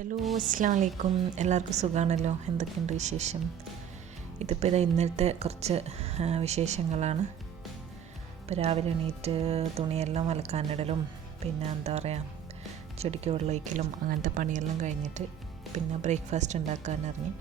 Hello അസ്സലാമു അലൈക്കും. എല്ലാവർക്കും സുഖമാണല്ലോ? എന്തൊക്കെയുണ്ട് വിശേഷം? ഇതിപ്പോൾ ഇന്നലത്തെ കുറച്ച് വിശേഷങ്ങളാണ്. ഇപ്പോൾ രാവിലെ എണീറ്റ് തുണിയെല്ലാം അലക്കാനിടലും പിന്നെ എന്താ പറയുക ചെടിക്ക് വെള്ളമൊഴിക്കലും അങ്ങനത്തെ പണിയെല്ലാം കഴിഞ്ഞിട്ട് പിന്നെ ബ്രേക്ക്ഫാസ്റ്റ് ഉണ്ടാക്കാനിറങ്ങി.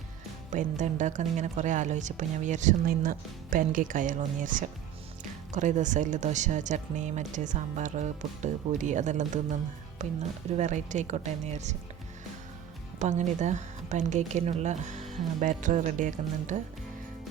അപ്പോൾ എന്താ ഉണ്ടാക്കാമെന്ന് ഇങ്ങനെ കുറേ ആലോചിച്ചപ്പോൾ ഞാൻ വിചാരിച്ചൊന്ന് ഇന്ന് പാൻ കേക്ക് ആയാലോ എന്ന് വിചാരിച്ചു. കുറേ ദിവസമായില്ല ദോശ, ചട്നി, മറ്റ് സാമ്പാർ, പുട്ട്, പൂരി അതെല്ലാം തിന്നുന്നു. അപ്പോൾ ഇന്ന് ഒരു വെറൈറ്റി ആയിക്കോട്ടെ എന്ന് വിചാരിച്ചു. അപ്പോൾ അങ്ങനെ ഇതാ പാൻ കേക്കിനുള്ള ബാറ്റർ റെഡിയാക്കുന്നുണ്ട്.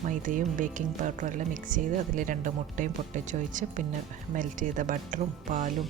മൈദയും ബേക്കിംഗ് പൗഡറും എല്ലാം മിക്സ് ചെയ്ത് അതിൽ 2 മുട്ടയും പൊട്ടിച്ചൊഴിച്ച് പിന്നെ മെൽറ്റ് ചെയ്ത ബട്ടറും പാലും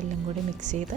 എല്ലാം കൂടി മിക്സ് ചെയ്ത്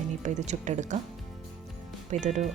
ഇനിയിപ്പോൾ ഇത് ചുട്ടെടുക്കാം. അപ്പോൾ ഇതൊരു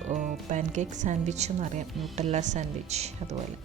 പാൻ കേക്ക് സാൻഡ്വിച്ച് എന്ന് പറയാം, ന്യൂട്ടെല്ല സാൻഡ്വിച്ച് അതുപോലെ.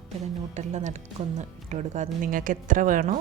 അപ്പോൾ ഇത് ന്യൂട്ടെല്ല നടുക്കൊന്ന് ഇട്ട് കൊടുക്കുക. അത് നിങ്ങൾക്ക് എത്ര വേണോ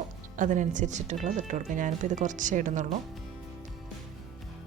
അതിനനുസരിച്ചിട്ടുള്ളത് ഇട്ട് കൊടുക്കുക. ഞാനിപ്പോൾ ഇത് കുറച്ചേ ഇടുന്നുള്ളൂ.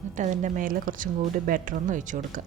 എന്നിട്ട് അതിൻ്റെ മേലെ കുറച്ചും കൂടി ബാറ്റർ ഒന്ന് ഒഴിച്ചു കൊടുക്കുക.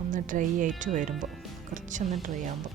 ഒന്ന് ഡ്രൈ ആയിട്ട് വരുമ്പോൾ, കുറച്ചൊന്ന് ഡ്രൈ ആകുമ്പോൾ.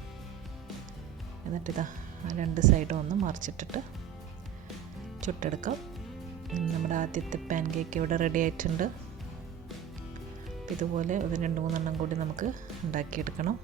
എന്നിട്ടിതാ ആ 2 സൈഡും ഒന്ന് മറിച്ചിട്ടിട്ട് ചുട്ടെടുക്കാം. നമ്മുടെ ആദ്യത്തെ പാൻ കേക്ക് ഇവിടെ റെഡി ആയിട്ടുണ്ട്. ഇതുപോലെ ഒരു 2-3 എണ്ണം കൂടി നമുക്ക് ഉണ്ടാക്കിയെടുക്കണം.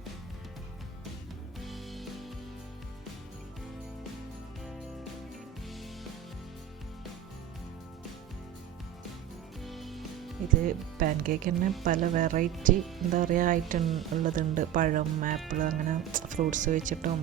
ഇത് പാൻ കേക്ക് തന്നെ പല വെറൈറ്റി എന്താ പറയുക ഐറ്റം ഉള്ളതുണ്ട്. പഴം, ആപ്പിൾ, അങ്ങനെ ഫ്രൂട്ട്സ് വെച്ചിട്ടും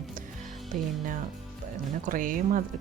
പിന്നെ അങ്ങനെ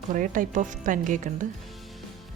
കുറേ ടൈപ്പ് ഓഫ് പാൻ കേക്ക് ഉണ്ട്.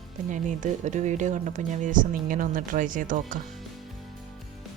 അപ്പം ഞാനിത് ഒരു വീഡിയോ കണ്ടപ്പോൾ ഞാൻ വിചാരിച്ചത് ഇങ്ങനെ ഒന്ന് ട്രൈ ചെയ്ത് നോക്കാം.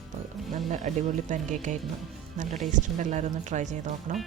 അപ്പോൾ നല്ല അടിപൊളി പാൻ കേക്കായിരുന്നു, നല്ല ടേസ്റ്റ് ഉണ്ട്. എല്ലാവരും ഒന്ന് ട്രൈ ചെയ്ത് നോക്കണം.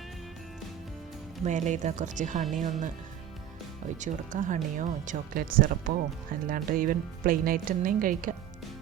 മേലെ ഇതാ കുറച്ച് ഹണി ഒന്ന് ഒഴിച്ച് കൊടുക്കാം. ഹണിയോ ചോക്ലേറ്റ് സിറപ്പോ അല്ലാണ്ട് ഈവൻ പ്ലെയിൻ ആയിട്ട് തന്നെയും കഴിക്കാം.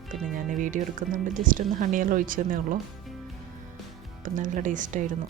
പിന്നെ ഞാൻ വീഡിയോ എടുക്കുന്നുണ്ട്, ജസ്റ്റ് ഒന്ന് ഹണിയെല്ലാം ഒഴിച്ചു തന്നേ ഉള്ളൂ. അപ്പം നല്ല ടേസ്റ്റായിരുന്നു.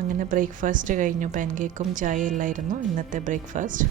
അങ്ങനെ ബ്രേക്ക്ഫാസ്റ്റ് കഴിഞ്ഞു. പാൻ കേക്കും ചായ എല്ലായിരുന്നു ഇന്നത്തെ ബ്രേക്ക്ഫാസ്റ്റ്.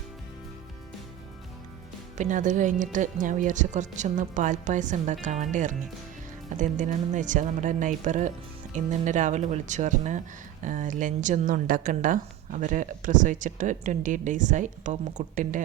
പിന്നെ അത് കഴിഞ്ഞിട്ട് ഞാൻ വിചാരിച്ച കുറച്ചൊന്ന് പാൽപ്പായസം ഉണ്ടാക്കാൻ വേണ്ടി ഇറങ്ങി. അതെന്തിനാണെന്ന് വെച്ചാൽ നമ്മുടെ നൈബർ ഇന്ന് തന്നെ രാവിലെ വിളിച്ചു പറഞ്ഞ് ലഞ്ചൊന്നും ഉണ്ടാക്കണ്ട, അവർ പ്രസവിച്ചിട്ട് 28 ഡേയ്സായി. അപ്പം കുട്ടിൻ്റെ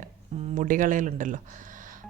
മുടി കളയലുണ്ടല്ലോ,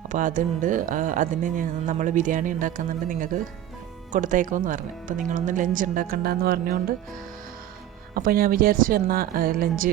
അപ്പോൾ അതുണ്ട്, അതിന് നമ്മൾ ബിരിയാണി ഉണ്ടാക്കുന്നുണ്ട്, നിങ്ങൾക്ക് കൊടുത്തേക്കുമെന്ന് പറഞ്ഞു. അപ്പോൾ നിങ്ങളൊന്ന് ലഞ്ച് ഉണ്ടാക്കണ്ടെന്ന് പറഞ്ഞുകൊണ്ട് അപ്പോൾ ഞാൻ വിചാരിച്ചു എന്നാൽ ലഞ്ച്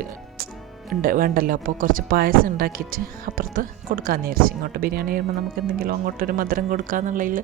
വേണ്ടല്ലോ, അപ്പോൾ കുറച്ച് പായസം ഉണ്ടാക്കിയിട്ട് അപ്പുറത്ത് കൊടുക്കാമെന്ന് വിചാരിച്ചു. ഇങ്ങോട്ട് ബിരിയാണി ചെയ്യുമ്പോൾ നമുക്ക് എന്തെങ്കിലും അങ്ങോട്ടൊരു മധുരം കൊടുക്കാമെന്നുള്ളതിൽ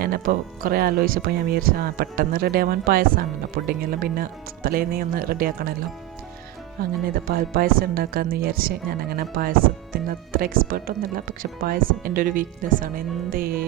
ഞാനപ്പോൾ കുറേ ആലോചിച്ചപ്പോൾ ഞാൻ വിചാരിച്ചു പെട്ടെന്ന് റെഡി ആവാൻ പായസമാണല്ലോ, പുഡിങ്ങെല്ലാം പിന്നെ തലേന്നേ ഒന്ന് റെഡിയാക്കണമല്ലോ. അങ്ങനെ ഇത് പാൽപ്പായസം ഉണ്ടാക്കാമെന്ന് വിചാരിച്ച് ഞാനങ്ങനെ പായസത്തിന് അത്ര എക്സ്പേർട്ടൊന്നുമില്ല, പക്ഷെ പായസം എൻ്റെ ഒരു വീക്ക്നെസ്സാണ്.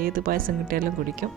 ഏത് പായസം കിട്ടിയാലും കുടിക്കും.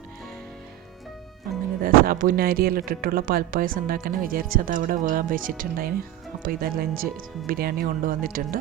അങ്ങനെ ഇത് സാബുനാരിയെല്ലാം ഇട്ടിട്ടുള്ള പാൽപ്പായസം ഉണ്ടാക്കാൻ വിചാരിച്ചത് അവിടെ വേഗം വെച്ചിട്ടുണ്ടായിന്. അപ്പോൾ ഇത് ലഞ്ച് ബിരിയാണി കൊണ്ടുവന്നിട്ടുണ്ട്.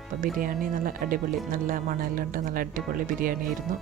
അപ്പോൾ ബിരിയാണി നല്ല അടിപൊളി, നല്ല മണമെല്ലാം ഉണ്ട്, നല്ല അടിപൊളി ബിരിയാണി ആയിരുന്നു.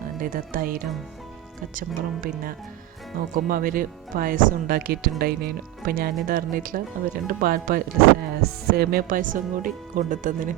അതിൻ്റെ ഇത് തൈരും കച്ചമ്പറും പിന്നെ നോക്കുമ്പോൾ അവർ പായസം ഉണ്ടാക്കിയിട്ടുണ്ടായിരുന്നു. അപ്പം ഞാനിത് അറിഞ്ഞിട്ടില്ല, അവർ 2 സേമിയ പായസം കൂടി കൊണ്ടുതന്നിന്.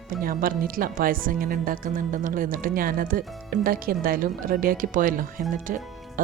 അപ്പം ഞാൻ പറഞ്ഞിട്ടില്ല പായസം ഇങ്ങനെ ഉണ്ടാക്കുന്നുണ്ടെന്നുള്ളത്. എന്നിട്ട് ഞാനത് ഉണ്ടാക്കി എന്തായാലും റെഡിയാക്കി പോയല്ലോ, എന്നിട്ട്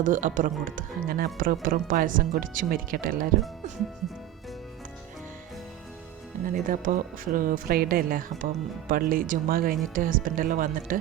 അത് അപ്പുറം കൊടുത്തു. അങ്ങനെ അപ്പുറം പായസം കുടിച്ച് മരിക്കട്ടെ എല്ലാവരും. അങ്ങനെ ഇതപ്പോൾ ഫ്രൈഡേ അല്ലേ, അപ്പം പള്ളി ജുമ്മ കഴിഞ്ഞിട്ട് ഹസ്ബൻഡെല്ലാം വന്നിട്ട്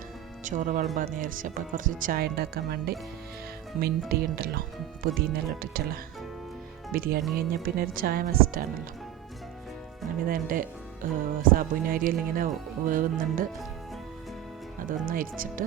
ചോറ് വിളമ്പാന്ന് വിചാരിച്ചു. അപ്പോൾ കുറച്ച് ചായ ഉണ്ടാക്കാൻ വേണ്ടി മിൻറ്റ് ടീ ഉണ്ടല്ലോ, പുതിനെല്ലാം ഇട്ടിട്ടുള്ള ബിരിയാണി കഴിഞ്ഞാൽ പിന്നെ ഒരു ചായ മസ്റ്റാണല്ലോ. അങ്ങനെ ഇതെൻ്റെ സാബുനാരിയെല്ലാം ഇങ്ങനെ വേവുന്നുണ്ട്. അതൊന്ന് അരിച്ചിട്ട്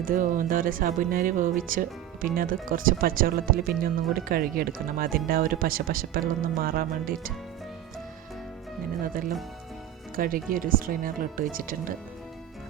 ഇത് എന്താ പറയുക സാബുനാരി വേവിച്ച് പിന്നെ അത് കുറച്ച് പച്ചവെള്ളത്തിൽ പിന്നെ ഒന്നും കൂടി കഴുകിയെടുക്കണം, അതിൻ്റെ ആ ഒരു പശപ്പെല്ലാം ഒന്ന് മാറാൻ വേണ്ടിയിട്ട്. അങ്ങനെ അതെല്ലാം കഴുകി ഒരു സ്ട്രെയിനറിൽ ഇട്ട് വെച്ചിട്ടുണ്ട്.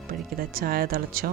അപ്പോഴേക്കിതാ ചായ തിളച്ചോ.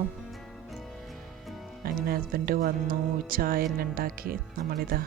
അങ്ങനെ ഹസ്ബൻഡ് വന്നു, ചായ എല്ലാം ഉണ്ടാക്കി. നമ്മളിതാ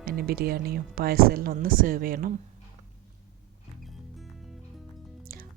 അതിന് ബിരിയാണിയും പായസം എല്ലാം ഒന്ന് സെർവ് ചെയ്യണം.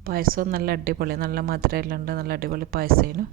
പായസവും നല്ല അടിപൊളി, നല്ല മധുരമെല്ലാം ഉണ്ട്, നല്ല അടിപൊളി പായസമായിരുന്നു.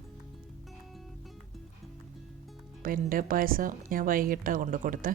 അപ്പോൾ എൻ്റെ പായസം ഞാൻ വൈകിട്ടാണ് കൊണ്ട് കൊടുത്തത്.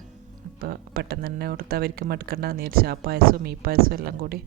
അപ്പോൾ പെട്ടെന്ന് തന്നെ കൊടുത്ത് അവർക്ക് മടുക്കണ്ടെന്ന് വിചാരിച്ചു. ആ പായസവും ഈ പായസവും എല്ലാം കൂടി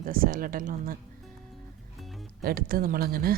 ഇത് സാലഡെല്ലാം ഒന്ന് എടുത്ത് നമ്മളങ്ങനെ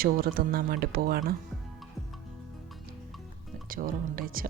ചോറ് തിന്നാൻ വേണ്ടി പോവാണ്. ചോറ് കൊണ്ടുവച്ച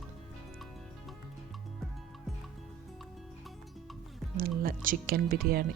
നല്ല ചിക്കൻ ബിരിയാണി.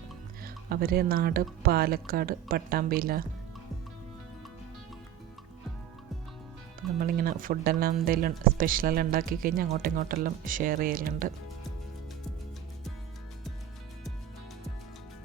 അവർ നാട് പാലക്കാട് പട്ടാമ്പിയിലാണ്. ഇങ്ങനെ ഫുഡെല്ലാം എന്തെങ്കിലും സ്പെഷ്യലെല്ലാം ഉണ്ടാക്കി കഴിഞ്ഞാൽ അങ്ങോട്ടും ഇങ്ങോട്ടെല്ലാം ഷെയർ ചെയ്യലുണ്ട്.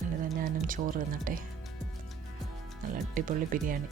അല്ലാതെ ഞാനും ചോറ് തിന്നട്ടെ. നല്ല അടിപൊളി ബിരിയാണി.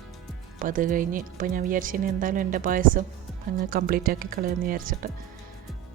അപ്പോൾ അത് കഴിഞ്ഞ് അപ്പോൾ ഞാൻ വിചാരിച്ചിനി എന്തായാലും എൻ്റെ പായസം അങ്ങ് കംപ്ലീറ്റ് ആക്കി കളയാമെന്ന് വിചാരിച്ചിട്ട്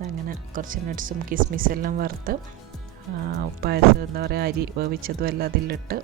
അങ്ങനെ കുറച്ച് നട്ട്സും കിസ്മിസ് എല്ലാം വറുത്ത് പായസം എന്താ പറയുക അരി വേവിച്ചതും എല്ലാം അതിലിട്ട്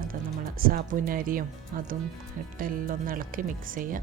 അത് നമ്മൾ സാബുനരിയും അതും ഇട്ടെല്ലാം ഒന്ന് ഇളക്കി മിക്സ് ചെയ്യുക.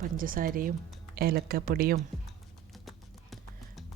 പഞ്ചസാരയും ഏലക്കപ്പൊടിയും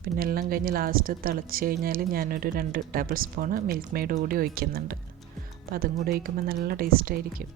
പിന്നെ എല്ലാം കഴിഞ്ഞ് ലാസ്റ്റ് തിളച്ച് കഴിഞ്ഞാൽ ഞാനൊരു 2 ടേബിൾ സ്പൂണ് മിൽക്ക് മെയ്ഡ് കൂടി ഒഴിക്കുന്നുണ്ട്. അപ്പോൾ അതും കൂടി ഒഴിക്കുമ്പോൾ നല്ല ടേസ്റ്റ് ആയിരിക്കും.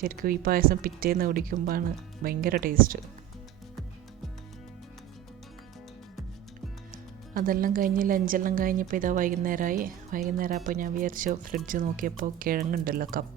ശരിക്കും ഈ പായസം പിറ്റേന്ന് കുടിക്കുമ്പോഴാണ് ഭയങ്കര ടേസ്റ്റ്. അതെല്ലാം കഴിഞ്ഞ് ലഞ്ചെല്ലാം കഴിഞ്ഞപ്പോൾ ഇതാ വൈകുന്നേരം അപ്പോൾ ഞാൻ വിചാരിച്ചു ഫ്രിഡ്ജ് നോക്കിയപ്പോൾ കിഴങ്ങുണ്ടല്ലോ കപ്പ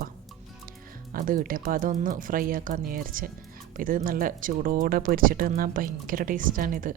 അത് കിട്ടി. അപ്പോൾ അതൊന്ന് ഫ്രൈ ആക്കാമെന്ന് വിചാരിച്ച്. അപ്പോൾ ഇത് നല്ല ചൂടോടെ പൊരിച്ചിട്ട് തന്നാൽ ഭയങ്കര ടേസ്റ്റാണിത്.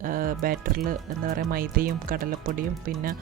ബാറ്ററിൽ എന്താ പറയുക മൈദയും കടലപ്പൊടിയും പിന്നെ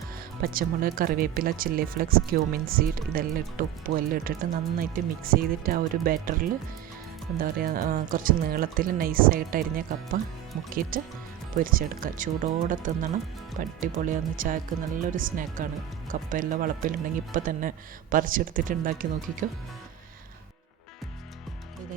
പച്ചമുളക് കറിവേപ്പില ചില്ലി ഫ്ലെക്സ് ക്യൂമിൻ സീഡ് ഇതെല്ലാം ഇട്ട് ഉപ്പും എല്ലാം ഇട്ടിട്ട് നന്നായിട്ട് മിക്സ് ചെയ്തിട്ട് ആ ഒരു ബാറ്ററിൽ എന്താ പറയുക കുറച്ച് നീളത്തിൽ നൈസായിട്ട് അരിഞ്ഞ കപ്പ മുക്കിയിട്ട് പൊരിച്ചെടുക്കുക. ചൂടോടെ തിന്നണം. അടിപൊളിയാന്ന്. ചായക്ക് നല്ലൊരു സ്നാക്കാണ്. കപ്പയെല്ലാം വളപ്പിലുണ്ടെങ്കിൽ ഇപ്പം തന്നെ പറിച്ചെടുത്തിട്ട് ഉണ്ടാക്കി നോക്കിക്കോ.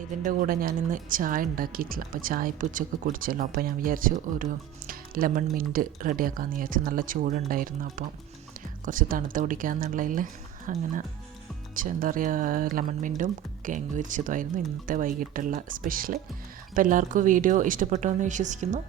ഇതിൻ്റെ കൂടെ ഞാനിന്ന് ചായ ഉണ്ടാക്കിയിട്ടില്ല. അപ്പോൾ ചായ ഇപ്പോൾ ഉച്ചക്ക് കുടിച്ചല്ലോ. അപ്പോൾ ഞാൻ വിചാരിച്ചു ഒരു ലെമൺ മിൻറ്റ് റെഡിയാക്കാമെന്ന് വിചാരിച്ചു. നല്ല ചൂടുണ്ടായിരുന്നു. അപ്പോൾ കുറച്ച് തണുത്ത കുടിക്കാമെന്നുള്ളതിൽ അങ്ങനെ എന്താ പറയുക ലെമൺ മിൻറ്റും കിഴങ്ങ് പൊരിച്ചതുമായിരുന്നു ഇന്നത്തെ വൈകിട്ടുള്ള സ്പെഷ്യൽ. അപ്പോൾ എല്ലാവർക്കും വീഡിയോ ഇഷ്ടപ്പെട്ടു എന്ന് വിശ്വസിക്കുന്നു.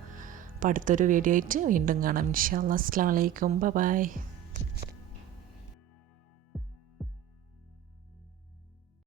അപ്പോൾ അടുത്തൊരു വീഡിയോ ആയിട്ട് വീണ്ടും കാണാം ഇൻഷാ അല്ലാഹ്. അസ്സലാമു അലൈക്കും. ബൈ.